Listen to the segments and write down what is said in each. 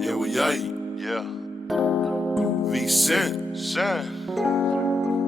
Yeah, we aight. Yeah. V-Cent.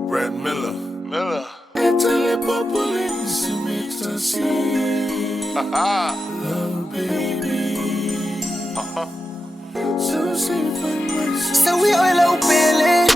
Brad Milla. Échale popole y se mix así. Love baby. So we oil out belly.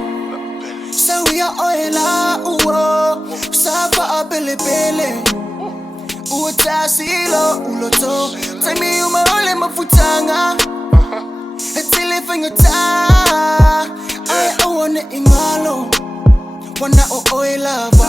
So we are oil out. Safa a belly. Utasilo uloto. Tell me you my only mafutanga. Until if you tie, I wanna ingalo. Wanna oil lava.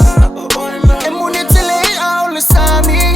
And money till all the sami.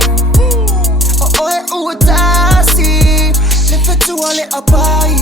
Utasi. Lift to all it abai.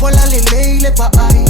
Wala lele pa ai.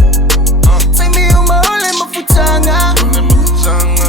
Tell me you my only mafutanga.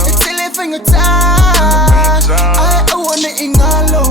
Until if you tie, I wanna ingalo.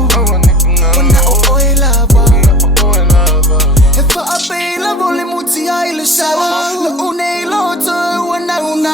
Wanna oil lava. If I pay love only muti I le shower. No une loto wana una.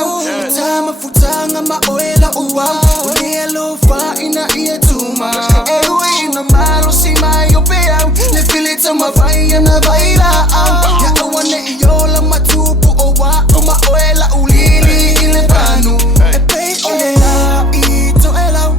Time futanga ma oila uwa. Ule lo fa ina ia tuma. Ewe ina malo si my opea. Le feel to my fire na baila. Ya wana iola matupu owa. Ma oila ulili ile panu. E pay oila ito ela.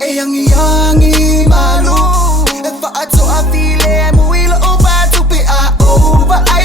E yangi malu. If I to a feel muilo oba. Over I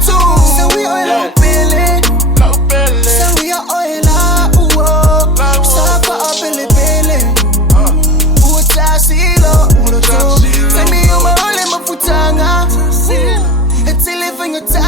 too. So we oil up belly. So we are oil up. Safa up belly. Utasilo uloto. Tell me you my only mafutanga. Until if you tie,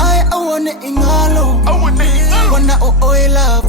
I wanna ingalo. Wanna oil up.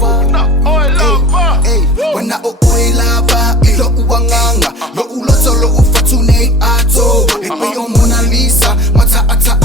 Wanna oil up. Ilo uwanganga. Lo uloto lo ufatune ato. Ipe yo Mona Lisa. Mata ata.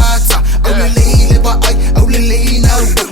Aulele ba ay. Aulele na.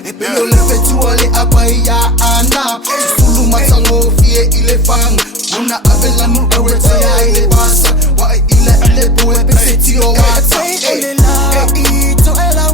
Ipe yo lefe tuwale abaya ana. Sulu matango fie ile fang. Una avela mu awete ya ile basa. Wa ile boe peseti o wata. Elela ito ela.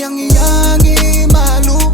Yangi malu.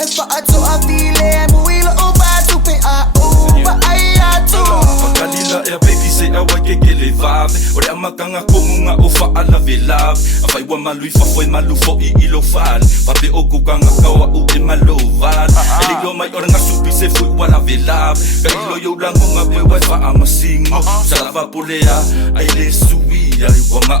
Efa ato afile muilo oba tupe a oba ayatu. Makalila ya baby say awa kekele vibe. Ore amakanga kongunga ofa ala velab. Afai wa malui fa foi malu fo I ilo fal. Pape oku kanga kawa u e maloval. Eliglo mai ora nga supi se foi wala velab. Kailo yo lango nga pe wa fa amasingo. Salava polea ai le suia. Wanga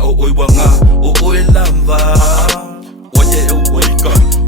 o oi wanga o oi lamba.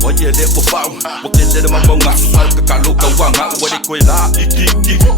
Oye le pofau, wakele le mamonga sual kakaloka wanga wale kwela iki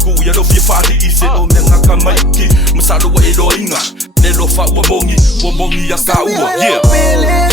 kuya lo fifali ise o menga kamaiki musalo wa elo inga le lo fa womongi ya kawo yeah.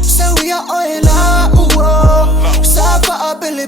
So we are oil up, safa a belly.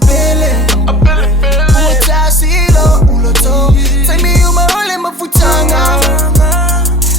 Utasilo uloto. Tell me you my only mafutanga.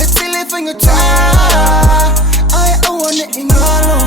Until if you tie, I wanna ingalo.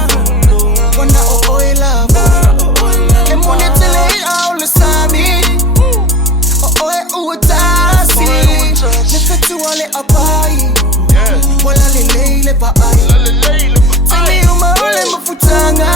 Wanna oil lava. And money till all the sami. Utasi. Lift to all it abai. Wala lele pa ai. Tell me you my only mafutanga.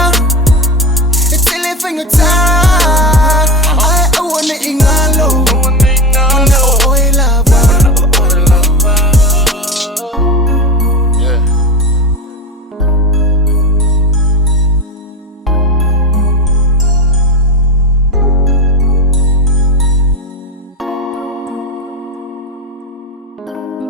Until if you tie, I wanna